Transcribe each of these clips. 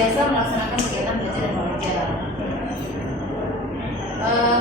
biasa melaksanakan kegiatan belajar dan mengajar.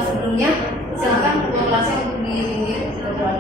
Sebelumnya silakan ketua kelasnya untuk di pinggir berdoa.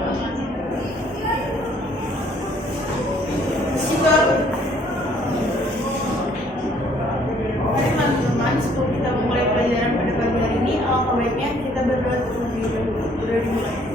Mari teman-teman, sebelum kita memulai pelajaran pada pagi hari ini, alangkah baiknya kita berdoa terlebih dahulu. Sudah dimulai.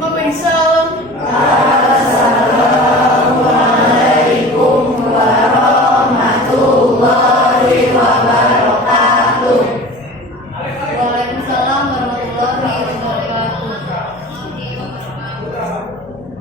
Bapak Salam. Assalamualaikum warahmatullahi wabarakatuh. Waalaikumsalam warahmatullahi wabarakatuh.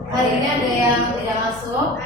Hari ini ada yang tidak masuk.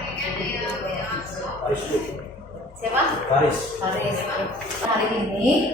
Siapa? Faris. Hari ini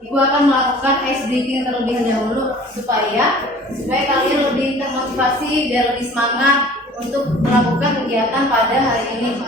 Ibu akan melakukan ice breaking terlebih dahulu supaya kalian lebih termotivasi, biar lebih semangat untuk melakukan kegiatan pada hari ini.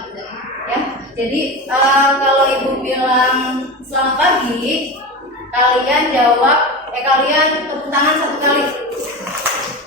Ya, jadi kalau Ibu bilang selamat pagi, kalian tepuk tangan 1 kali.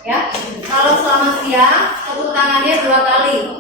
Ya, kalau selamat siang, tepuk tangannya 2 kali.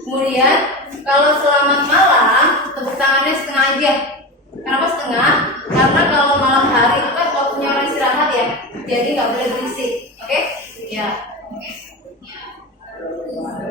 Kemudian kalau selamat malam, tepuk tangannya setengah aja. Kenapa setengah? Karena kalau malam hari itu kan waktunya orang istirahat ya, jadi nggak boleh berisik. Oke? Ya.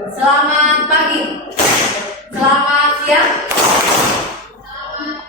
Selamat pagi. Selamat siang.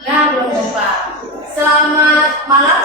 Nah, belum lupa. Selamat malam.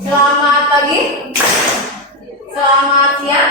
Selamat pagi. Selamat siang.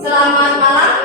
Selamat malam.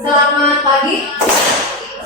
Selamat pagi.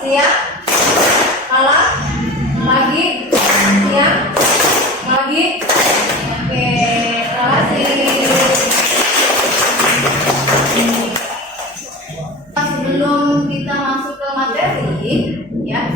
Siang. Malam, pagi, siang, pagi. Oke, terima kasih. Sebelum kita masuk ke materi, ya,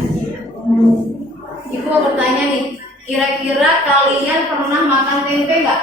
Ibu mau bertanya nih, kira-kira kalian pernah makan tempe nggak?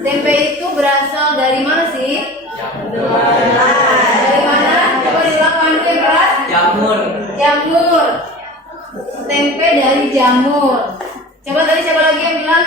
Tempe itu berasal dari mana sih? Dari mana? Coba dilakukan keras. Jamur. Tempe dari jamur. Coba tadi siapa lagi yang bilang?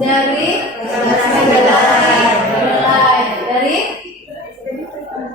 Dari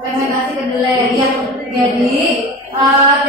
fermentasi kedelai. Ya. Jadi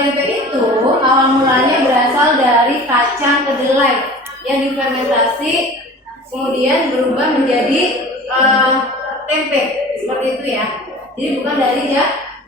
tempe itu awal mulanya berasal dari kacang kedelai yang difermentasi kemudian berubah menjadi tempe seperti itu ya. Jadi bukan dari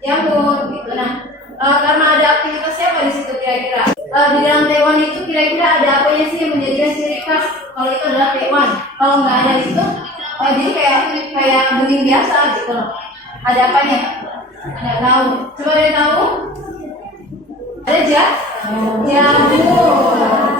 jamur gitu. Nah, karena ada aktivitas siapa di situ kira-kira? Di dalam Taiwan itu kira-kira ada apa sih yang menjadikan ciri khas? Kalau itu adalah Taiwan. Kalau nggak ada itu, jadi kayak bening biasa gitu loh. Ada apanya? Nggak tahu. Coba ada yang tahu? Ada jamur.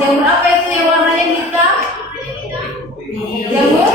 Jamur apa itu yang warnanya hitam? Jamur?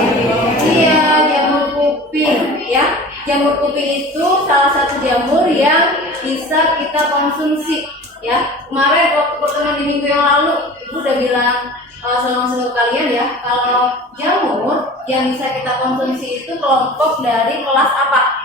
Iya, jamur kuping ya. Jamur kuping itu salah satu jamur yang bisa kita konsumsi ya. Kemarin waktu pertemuan di minggu yang lalu Ibu udah bilang sama seluruh kalian ya, kalau jamur yang bisa kita konsumsi itu kelompok dari kelas apa?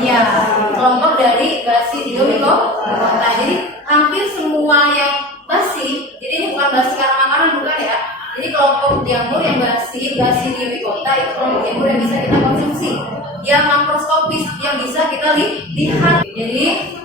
Iya, kelompok dari Basidiomycota. Jadi hampir semua yang basi, jadi ini bukan basi karena makanan bukan ya. Jadi kelompok jamur yang Basidiomycota itu kelompok jamur yang bisa kita konsumsi, yang makroskopis, yang bisa kita lihat. Jadi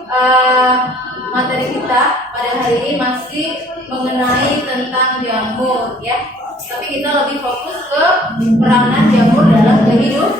materi kita pada hari ini masih mengenai tentang jamur ya. Tapi kita lebih fokus ke peranan jamur dalam kehidupan.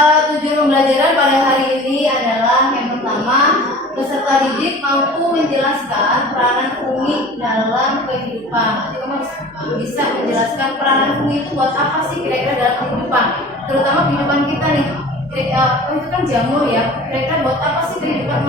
Tujuan pembelajaran pada hari ini adalah yang pertama, peserta didik mampu menjelaskan peranan fungi dalam kehidupan. Jadi kamu harus bisa menjelaskan peranan fungi itu buat apa sih kira-kira dalam kehidupan, terutama kehidupan kita nih. Itu kan jamur ya. Kira-kira buat apa sih kehidupan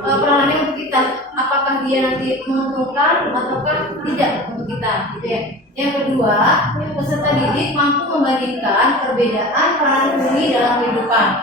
peranannya untuk kita? Apakah dia nanti menguntungkan ataukah tidak untuk kita? Gitu ya. Yang kedua, peserta didik mampu membandingkan perbedaan peranan fungi dalam kehidupan.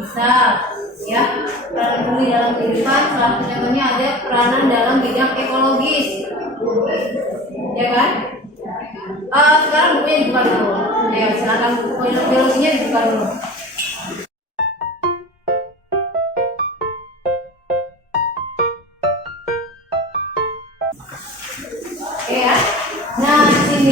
Misal, ya, peranan fungi dalam kehidupan, salah satu contohnya ada peranan dalam bidang ekologis, ya kan? Sekarang bukunya dibuka dulu. Ya, silakan buku biologinya dibuka dulu.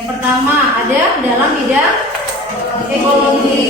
Yang pertama ada dalam bidang ekologi.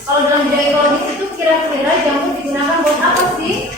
Kalau dalam bidang ekologi itu kira-kira jamur digunakan buat apa sih?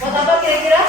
Buat apa kira-kira?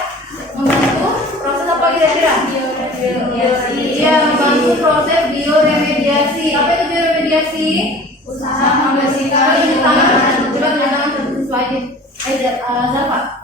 Membantu proses apa kira-kira? Bioremediasi. Iya, membantu proses bioremediasi. Apa itu bioremediasi? Usaha membersihkan lingkungan. Coba tangan sesuai Zalfa.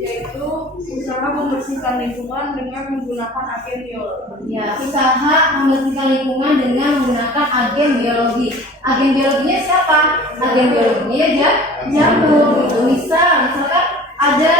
Yaitu usaha membersihkan lingkungan dengan menggunakan agen biologi. Ya, usaha membersihkan lingkungan dengan menggunakan agen biologi. Agen biologinya siapa? Agen biologinya ya jamur. Itu misalkan ada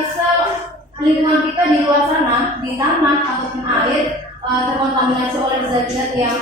misal lingkungan kita di luar sana, di tanah ataupun air terkontaminasi oleh zat-zat yang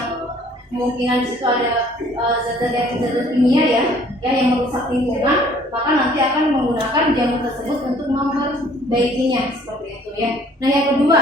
kemungkinan di situ ada zat-zat kimia ya yang merusak lingkungan, maka nanti akan menggunakan jamur tersebut untuk memperbaikinya seperti itu ya. Nah yang kedua,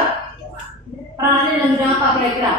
peranannya dalam bidang apa kira-kira?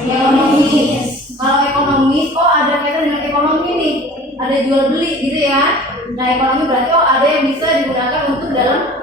Ekonomi. Kalau ekonomi, ada kaitan dengan ekonomi nih, ada jual beli gitu ya. Nah ekonomi berarti ada yang bisa digunakan untuk dalam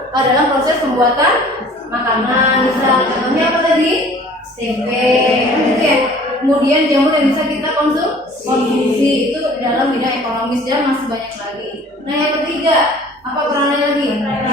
proses pembuatan makanan. Misal contohnya apa tadi? Tempe, gitu ya. Kemudian jamur yang bisa kita konsumsi itu dalam bidang ekonomis, dan masih banyak lagi. Nah yang ketiga, apa peranannya lagi?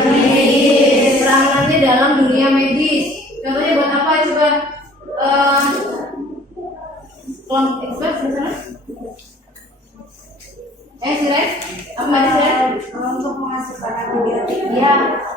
Medis. Peranannya dalam dunia medis. Contohnya buat apa ya coba? Kelompok expert di sana? Siren? Apa ada Siren? Untuk menghasilkan antibiotik. Ya,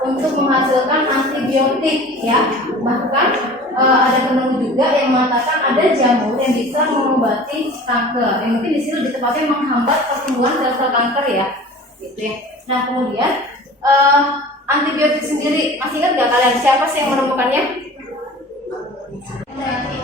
untuk menghasilkan antibiotik ya. Bahkan ada penemu juga yang mengatakan ada jamur yang bisa mengobati kanker. Yang mungkin di sini lebih tepatnya menghambat pertumbuhan sel-sel kanker ya. Gitu ya. Nah kemudian antibiotik sendiri, masih ingat nggak kalian siapa sih yang menemukannya?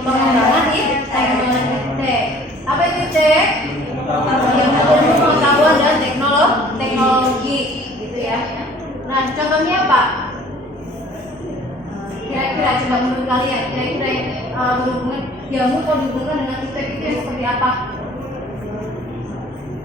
Pengembangan IT. Apa itu IT? Yang ilmu pengetahuan dan teknologi gitu ya. Nah contohnya apa? Kira-kira coba menurut kalian, kira-kira berhubungan jamur kalau dihubungkan dengan itu yang seperti apa?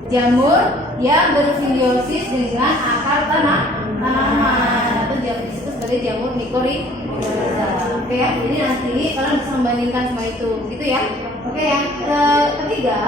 Jamur yang bersimbiosis dengan akar tanaman atau jamur disebut sebagai jamur mikorizal. Oke ya, jadi nanti kalian bisa membandingkan sama itu, gitu ya. Oke, yang ketiga,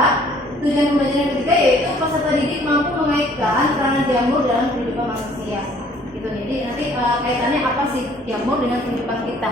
tujuan pembelajaran ketiga yaitu peserta didik mampu mengaitkan peranan jamur dalam kehidupan manusia. Gitu. Jadi nanti kaitannya apa sih jamur dengan kehidupan kita.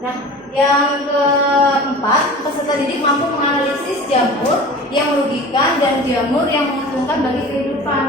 Nah, yang keempat, peserta didik mampu menganalisis jamur yang merugikan dan jamur yang menguntungkan bagi kehidupan.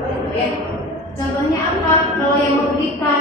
Gitu ya. Contohnya apa? Kalau yang merugikan,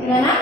gimana?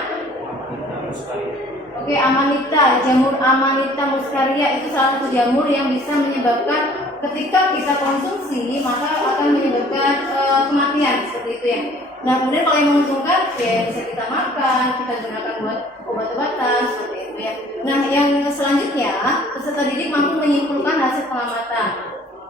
Oke, Amanita, jamur Amanita muscaria itu salah satu jamur yang bisa menyebabkan ketika kita konsumsi maka akan menyebabkan kematian seperti itu ya. Nah kemudian kalau yang menguntungkan ya bisa kita makan, kita gunakan buat obat-obatan seperti itu ya. Nah yang selanjutnya peserta didik mampu menyimpulkan hasil pengamatan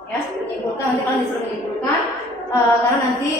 ya, menyimpulkan, nanti kalian disuruh menyimpulkan karena nanti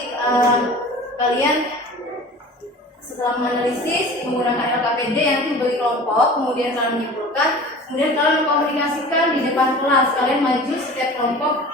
kalian setelah menganalisis menggunakan LKPD yang dibagi kelompok, kemudian kalian menyimpulkan, kemudian kalian mengkomunikasikan di depan kelas, kalian maju setiap kelompok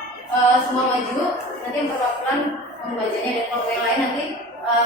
semua maju, nanti yang perwakilan membacanya dan kelompok yang lain nanti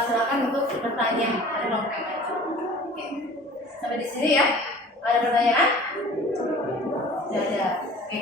silakan untuk bertanya pada kelompok yang maju. Oke. Sampai di sini ya. Ada pertanyaan? Tidak ada. Oke.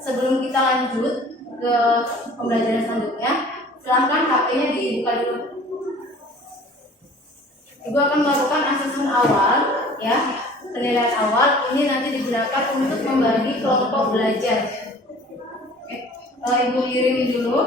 Sebelum kita lanjut ke pembelajaran selanjutnya, silakan HP-nya dibuka dulu. Ibu akan melakukan asesmen awal, ya, penilaian awal. Ini nanti digunakan untuk membagi kelompok belajar. Oke. Ibu kirim dulu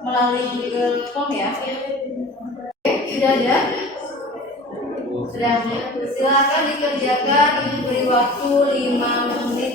melalui Google Form ya. Oke, sudah ada? Sudah. Silakan dikerjakan. Ibu beri waktu 5 menit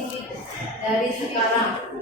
dari sekarang.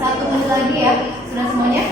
Satu menit lagi ya. Sudah semuanya?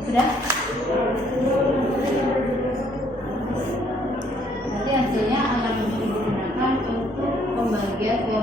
Sudah? Nanti hasilnya akan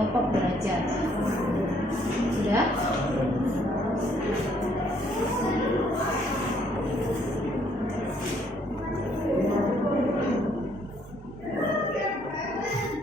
kelompok derajat. Sudah?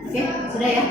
Oke, sudah ya?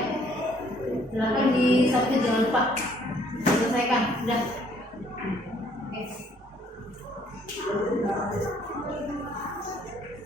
Silakan disubmit, jangan lupa selesaikan. Sudah. Oke.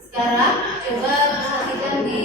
Sekarang coba perhatikan di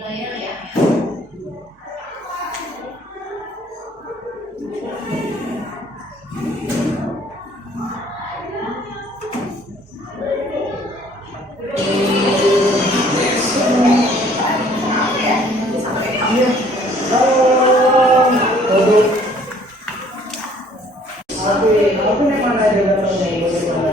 layar ya.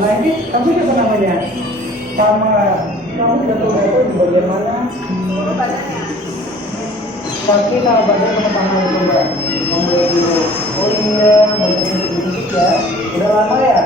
Nah ini kamu siapa namanya? Sama kamu jatuh-jatuh di bagian mana? Kaki sama badan sama tangan itu mbak. Kamu dulu. Oh iya, banyak sedikit ya. Udah lama ya?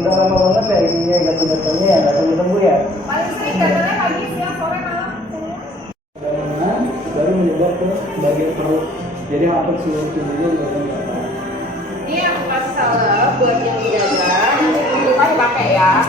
Udah lama banget ya ininya jatuh-jatuhnya ya, nggak tunggu-tunggu ya? Paling sering katanya pagi, siang, sore, malam. Karena baru menyebar ke bagian perut. Jadi hampir seluruh tubuhnya juga. Ini aku kasih salep buat yang di dada, lupa dipakai ya.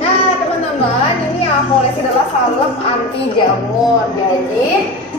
Nah teman-teman, ini yang aku olesi adalah salep anti jamur. Jadi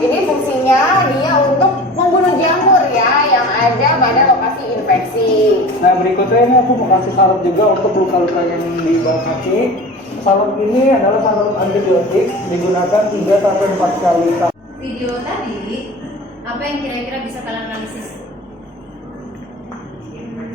ini fungsinya dia untuk membunuh jamur ya yang ada pada lokasi infeksi. Nah berikutnya ini aku mau kasih salep juga untuk luka-luka yang di bawah kaki. Salep ini adalah salep antibiotik, digunakan 3-4 kali. Video tadi, apa yang kira-kira bisa kalian analisis?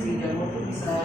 Si jamur tuh bisa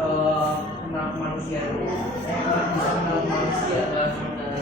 kena manusia, bisa kena manusia karena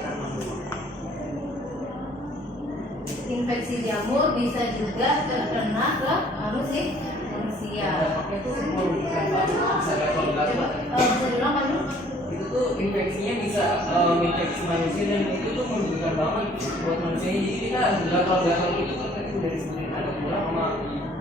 Infeksi jamur bisa juga terkena ke manusia. itu merugikan banget, bisa level Coba bisa diulang kan dulu? itu tuh infeksinya bisa infeksi manusia dan itu tuh merugikan banget buat manusia. Jadi kita gatal-gatal itu kan tadi udah disebutin ada kurang sama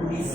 kudis.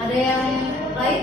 Ada yang lain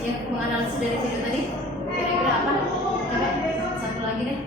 yang menganalisis dari video tadi? Kira-kira apa? Coba satu lagi deh.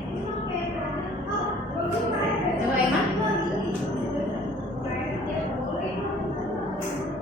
Coba Emma.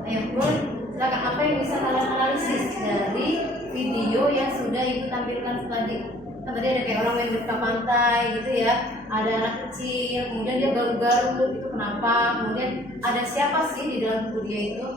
Ayo, boleh. Silakan, apa yang bisa kalian analisis dari video yang sudah ibu tampilkan tadi? Kan tadi ada kayak orang main ke pantai gitu ya, ada anak kecil, kemudian dia garuk-garuk, itu kenapa? Kemudian ada siapa sih di dalam tubuh dia itu?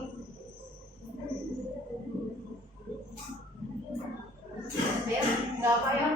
Ya, nggak apa ya,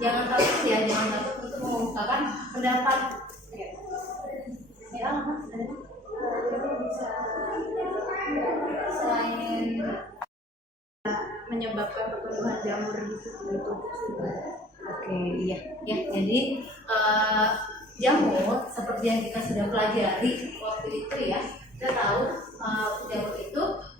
jangan takut ya, jangan takut untuk mengungkapkan pendapat. Ya, mas, ada selain Menyebabkan pertumbuhan jamur gitu. Oke, iya, ya. Jadi jamur seperti yang kita sudah pelajari waktu itu ya, kita tahu jamur itu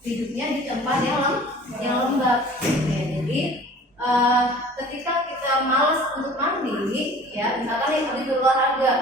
hidupnya di tempat yang lembab. Ya, jadi ketika kita malas untuk mandi, ya misalkan nih habis olahraga,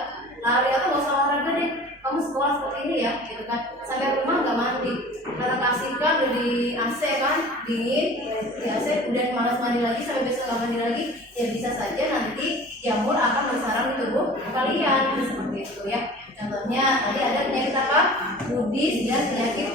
lari atau nggak usah olahraga deh, kamu sekolah seperti ini ya, gitu kan, sampai rumah nggak mandi, karena kasihkan udah di AC kan, dingin, di AC, udah malas mandi lagi sampai besok nggak mandi lagi, ya bisa saja nanti jamur akan bersarang di tubuh kalian, seperti itu ya. Contohnya tadi ada penyakit apa? Kudis dan penyakit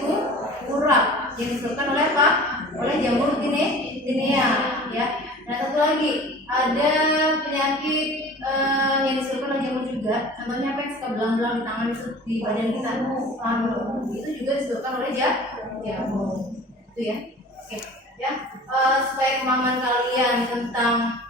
kurap yang disebabkan oleh apa? Oleh jamur tinea ya. Nah satu lagi ada penyakit yang disebabkan oleh jamur juga. Contohnya apa yang suka belang-belang di tangan di badan kita? Itu juga disebabkan oleh jamur. Itu ya. Oke ya. Supaya pemahaman kalian tentang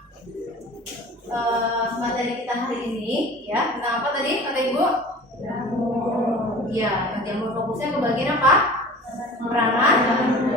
materi kita hari ini ya, tentang apa tadi kata ibu? Ya, jamur fokusnya ke bagian apa? Peranan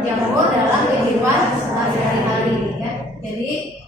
jamur dalam kehidupan sehari-hari ya. Jadi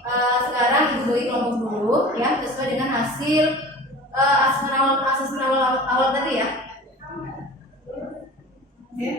sekarang ibu bagi kelompok dulu ya, sesuai dengan hasil asesmen awal tadi ya. Oke.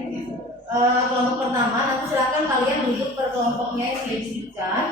Kelompok pertama, nanti silakan kalian duduk per kelompoknya yang sudah disebutkan.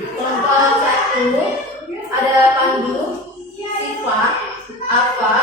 Kelompok 1 ada Pandu, Siva, Afa,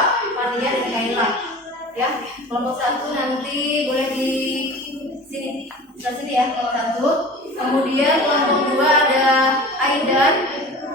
sebelah sini ya, kelompok 1. Kemudian kelompok 2 ada Aidan,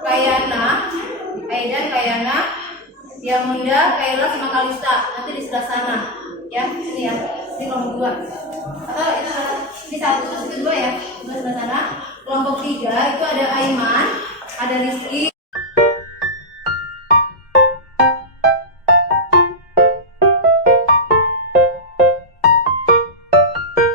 Kayana, Diamunda, Kayla sama Kalista. Nanti di sebelah sana. Ya, sini ya. Ini kelompok 2. Atau ini 1 terus itu 2 ya. Sebelah sana. Kelompok 3 itu ada Aiman, ada Rizky.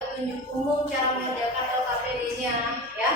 Petunjuk umum cara mengerjakan LKPD-nya ya.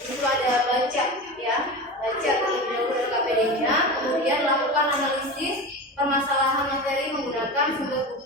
Itu ada baca ya. Baca terlebih dahulu LKPD-nya, kemudian lakukan analisis permasalahan materi menggunakan sumber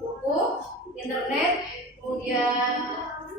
buku, internet, kemudian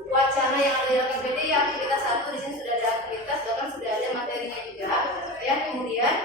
wacana yang ada di LKPD ya. Aktivitas 1 di sini sudah ada aktivitas, bahkan sudah ada materinya juga ya. Kemudian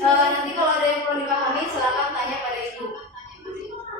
nanti kalau ada yang perlu dipahami silakan tanya pada ibu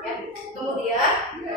ya. Kemudian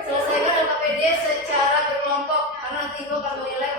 selesaikan LKPD secara berkelompok karena nanti ibu akan menilai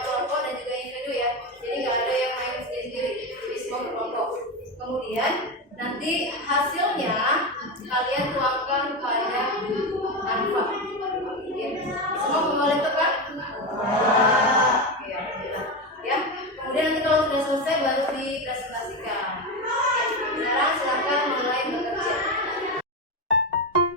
kelompok dan juga individu ya. Jadi nggak ada yang main sendiri-sendiri, jadi semua berkelompok. Kemudian nanti hasilnya kalian tuangkan pada Canva. Ya. Semua mengenal laptop kan? Ya. Kemudian nanti kalau sudah selesai baru dipresentasikan. Ya. Sekarang silakan mulai bekerja.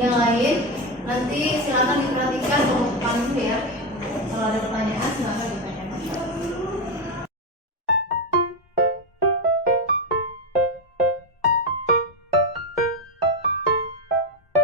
Yang lain nanti silakan diperhatikan pengumuman dulu ya. Kalau ada pertanyaan silakan ditanyakan.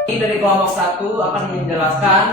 Ini dari kelompok 1 akan menjelaskan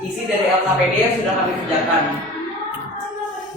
isi dari LKPD yang sudah kami kerjakan.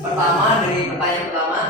Pertama, dari pertanyaan pertama,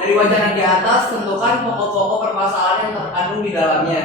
dari wacana di atas tentukan pokok-pokok permasalahan yang terkandung di dalamnya.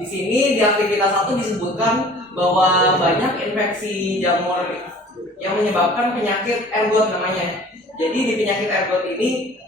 Di sini di aktivitas 1 disebutkan bahwa banyak infeksi jamur yang menyebabkan penyakit ergot namanya. Jadi di penyakit ergot ini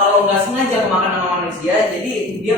kalau nggak sengaja kemakan sama manusia, jadi dia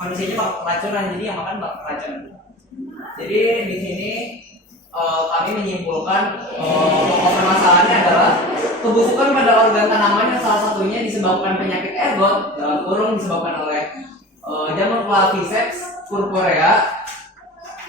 manusianya bakal keracunan, jadi yang makan bakal keracunan. Jadi di sini kami menyimpulkan pokok permasalahannya adalah kebusukan pada organ tanaman yang salah satunya disebabkan penyakit ergot dalam kurung disebabkan oleh jamur Claviceps purpurea.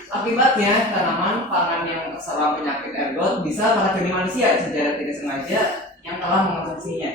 Akibatnya tanaman pangan yang terserang penyakit ergot bisa meracuni manusia secara tidak sengaja yang telah mengonsumsinya.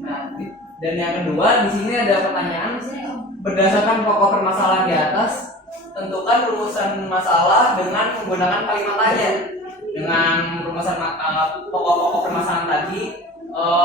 Nah, dan yang kedua di sini ada pertanyaan berdasarkan pokok permasalahan di atas tentukan rumusan masalah dengan menggunakan kalimat tanya. Dengan rumusan pokok-pokok permasalahan tadi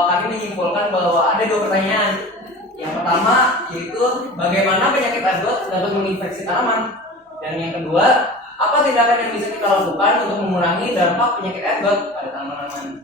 kami menyimpulkan bahwa ada 2 pertanyaan. Yang pertama yaitu bagaimana penyakit ergot dapat menginfeksi tanaman, dan yang kedua apa tindakan yang bisa kita lakukan untuk mengurangi dampak penyakit ergot pada tanaman-tanaman.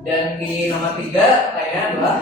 Dan di nomor 3 pertanyaan adalah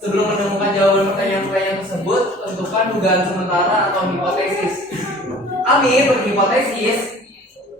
sebelum menemukan jawaban pertanyaan-pertanyaan tersebut tentukan dugaan sementara atau hipotesis. Kami berhipotesis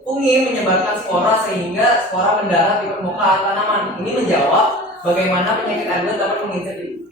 fungi menyebarkan spora sehingga spora mendarat di permukaan tanaman. Ini menjawab bagaimana penyakit ergot dapat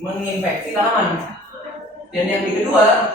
menginfeksi tanaman. Dan yang kedua,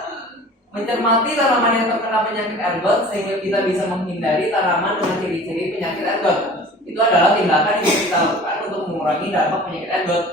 mencermati tanaman yang terkena penyakit ergot sehingga kita bisa menghindari tanaman dengan ciri-ciri penyakit ergot. Itu adalah tindakan yang bisa kita lakukan untuk mengurangi dampak penyakit ergot.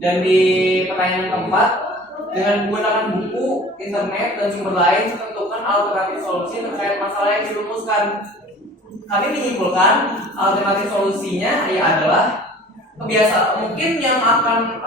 Dan di pertanyaan keempat, dengan menggunakan buku, internet, dan sumber lain tentukan alternatif solusi terkait masalah yang dirumuskan. Kami menyimpulkan alternatif solusinya adalah kebiasaan mungkin yang akan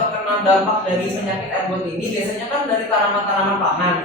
terkena dampak dari penyakit ergot ini biasanya kan dari tanaman-tanaman pangan.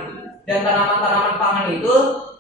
Dan tanaman-tanaman pangan itu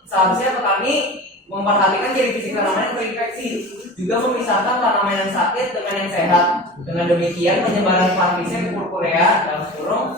seharusnya petani memperhatikan ciri fisik tanaman yang terinfeksi, juga memisahkan tanaman yang sakit dengan yang sehat. Dengan demikian penyebaran Parkinson purpurea dalam kurung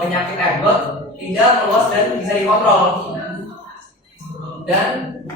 penyakit ergot tidak meluas dan bisa dikontrol. Dan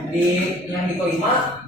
yang kelima,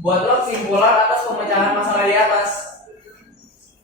buatlah kesimpulan atas pemecahan masalah di atas.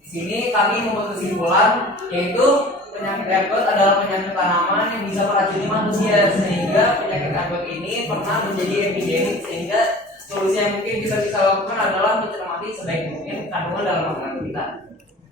Di sini kami membuat kesimpulan yaitu penyakit ergot adalah penyakit tanaman yang bisa meracuni manusia, sehingga penyakit ergot ini pernah menjadi epidemik, sehingga solusi yang mungkin bisa kita lakukan adalah mencermati sebaik mungkin kandungan dalam makanan kita.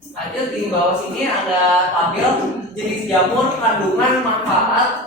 Lanjut, di bawah sini ada tabel jenis jamur, kandungan, manfaat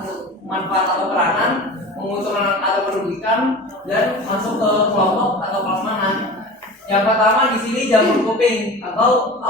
atau peranan, menguntungkan atau merugikan, dan masuk ke kelompok atau kelas mana. Yang pertama di sini jamur kuping atau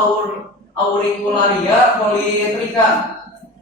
Auricularia polytricha.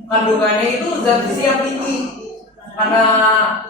Kandungannya itu zat besi yang tinggi. Karena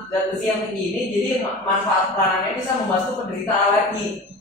zat besi yang tinggi ini, jadi manfaat peranannya bisa membantu penderita alergi.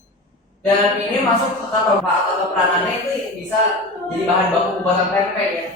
Dan ini masuk ke manfaat atau peranannya itu bisa jadi bahan baku pembuatan tempe ya.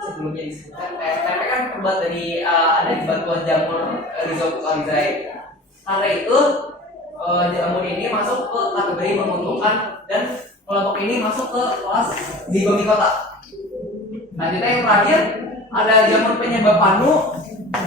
Sebelumnya disebutkan tempe kan terbuat dari ada bantuan jamur Rhizophyllaceae. Karena itu jamur ini masuk ke kategori menguntungkan, dan kelompok ini masuk ke kelas Zygomicota. Selanjutnya yang terakhir ada jamur penyebab panu,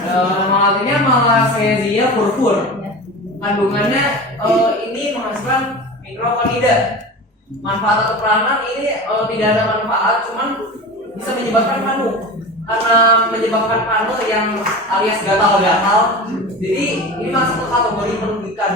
nama artinya Malassezia purpur. Kandungannya ini menghasilkan mikrokonida. Manfaat atau peranan ini tidak ada manfaat, cuman bisa menyebabkan panu. Karena menyebabkan panu yang alias gatal-gatal, jadi ini masuk ke kategori merugikan.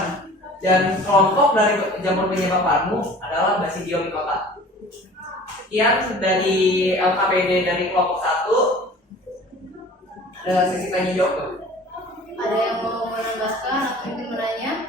Dan kelompok dari jamur penyebab panu adalah Basidiomycota. Sekian dari LKPD dari kelompok 1. Ada sesi tanya jawab. Ada yang mau menambahkan atau mungkin menanya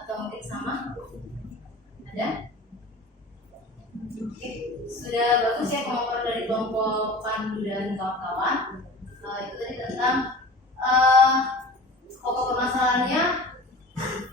atau mungkin sama? Ada? Oke, sudah bagus ya pemaparan dari kelompok Pandu dan kawan-kawan. Itu tadi tentang pokok permasalahannya.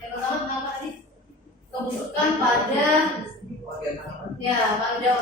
Yang pertama tentang apa tadi? Kebusukan pada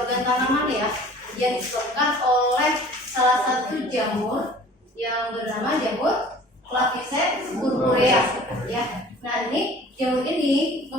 organ tanaman ya, yang disebabkan oleh salah satu jamur yang bernama jamur Claviceps purpurea ya. Nah, ini jamur ini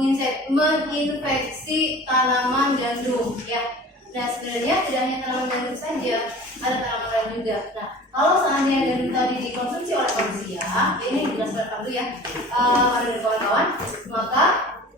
menginfeksi tanaman gandum ya. Nah, sebenarnya tidak hanya tanaman gandum saja, ada tanaman lain juga. Nah, kalau seandainya gandum tadi dikonsumsi oleh manusia, ini dijelaskan dulu ya, pada kawan-kawan, maka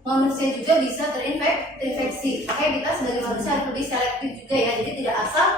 manusia juga bisa terinfeksi. Makanya kita sebagai manusia harus lebih selektif juga ya, jadi tidak asal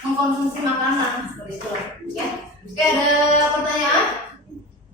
mengkonsumsi makanan seperti itu ya. Oke, ada pertanyaan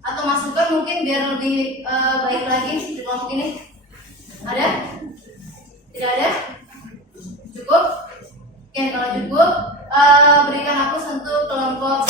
atau masukan mungkin biar lebih baik lagi di kelompok ini? Ada? Tidak ada? Cukup? Oke, kalau cukup berikan hapus untuk kelompok.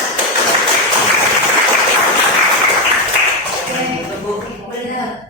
Oke,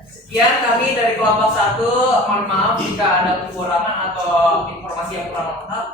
sekian kami dari kelompok 1. Mohon maaf jika ada kekurangan atau informasi yang kurang lengkap.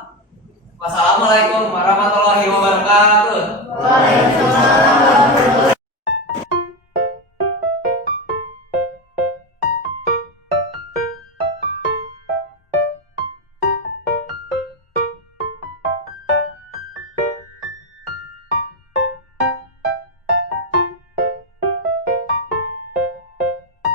Wassalamualaikum warahmatullahi wabarakatuh. Waalaikumsalam warahmatullahi.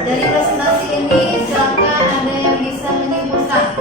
Dari presentasi ini, silakan ada yang bisa menyimpulkan.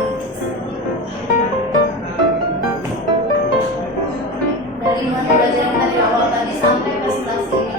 gimana pembelajaran dari awal tadi sampai presentasi ini?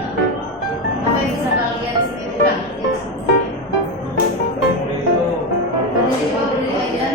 Apa yang bisa kalian sebutkan? Berdiri aja.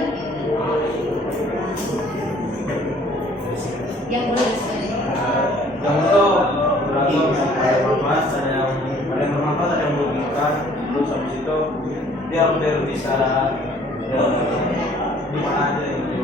Yang boleh sekali. Yang itu beragam, ada bermanfaat, ada yang bermanfaat, ada yang merugikan. Terus habis itu dia udah bisa di mana aja itu.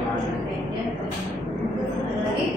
Lagi?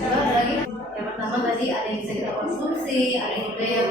Ada lagi? Yang pertama tadi ada yang bisa kita konsumsi, ada juga yang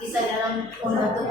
bisa dalam membantu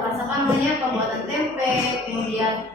pembuatan tempe, kemudian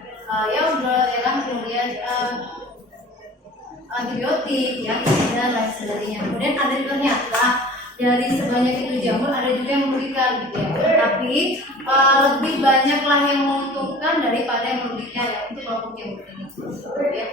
yogurt, ya kan, kemudian antibiotik, ya, dan lain sebagainya. Kemudian ada juga ternyata dari sebanyak itu jamur ada juga yang merugikan, gitu ya. Tapi lebih banyaklah yang menguntungkan daripada yang merugikan, ya, untuk kelompok jamur ini. Ya.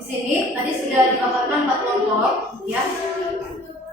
Di sini tadi sudah dipaparkan 4 kelompok, ya.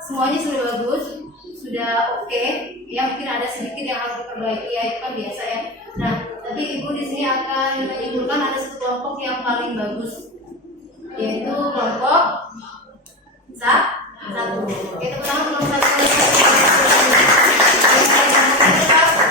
Semuanya sudah bagus, sudah oke. Ya, mungkin ada sedikit yang harus diperbaiki, ya, itu kan biasa, ya. Nah, tadi Ibu di sini akan menyimpulkan ada satu kelompok yang paling bagus, yaitu kelompok 1. Itu pertama kelompok 1.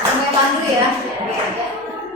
Semuanya pandu, ya.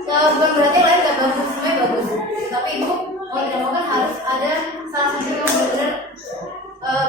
Bukan berarti lain nggak bagus, semuanya bagus. Tapi Ibu kalau dinamakan harus ada salah satu yang benar-benar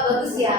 bagus, ya.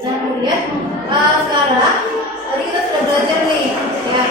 Nah, kemudian sekarang tadi kita sudah belajar nih, ya.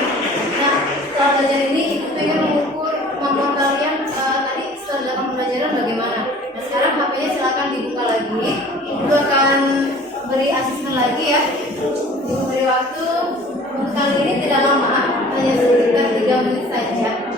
Nah, setelah belajar ini Ibu pengen mengukur kemampuan kalian tadi setelah dalam pembelajaran bagaimana. Nah, sekarang HP-nya silakan dibuka lagi. Ibu akan beri asesmen lagi, ya. Ibu beri waktu untuk kali ini tidak lama, hanya sekitar 3 menit saja.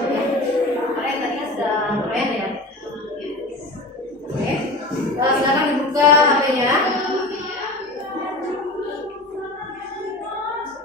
Karena tadinya sudah keren, ya. Oke. Sekarang dibuka HP-nya.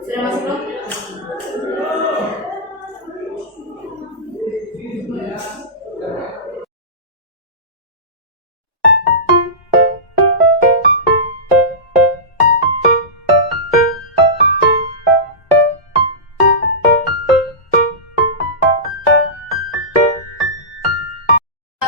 Sudah masuk belum?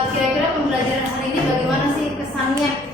Kira-kira pembelajaran hari ini bagaimana sih kesannya?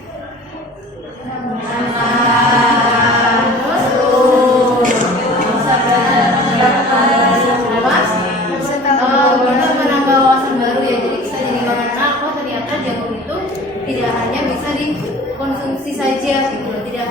Menambah wawasan baru, ya. Jadi bisa jadi mengenal, oh ternyata jamur itu tidak hanya bisa dikonsumsi saja, gitu. Tidak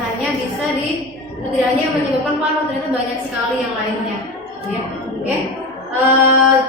hanya menyebabkan paru, ternyata banyak sekali yang lainnya, ya. Oke.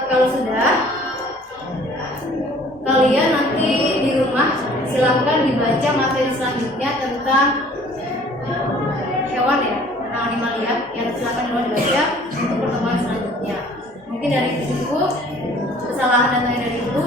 Kalau sudah, kalian nanti di rumah silahkan dibaca materi selanjutnya tentang hewan, ya, tentang animalia, yang silahkan dibaca untuk pertemuan selanjutnya. Mungkin dari Ibu, kesalahan datanya dari Ibu,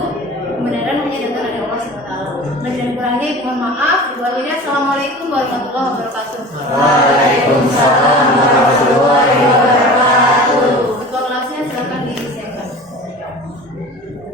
kebenaran hanya datang dari Allah SWT. Lebih dan kurangnya Ibu mohon maaf. Ibu akhirnya Assalamualaikum warahmatullahi wabarakatuh. Waalaikumsalam warahmatullahi wabarakatuh. Ketua kelasnya silahkan disiapkan.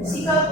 Sikap.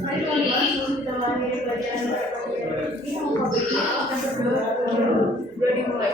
Mari teman-teman, sebelum kita mengakhiri pelajaran ini mau KBI akan berdua dimulai.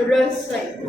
Berdua selesai.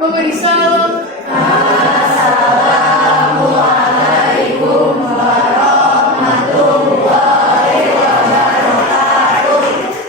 Memberi salam. Assalamualaikum warahmatullahi wabarakatuh.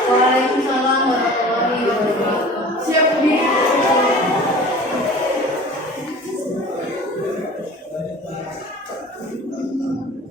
Waalaikumsalam warahmatullahi wabarakatuh. Siap berdiri.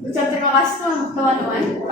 Ucap terima kasih teman-teman.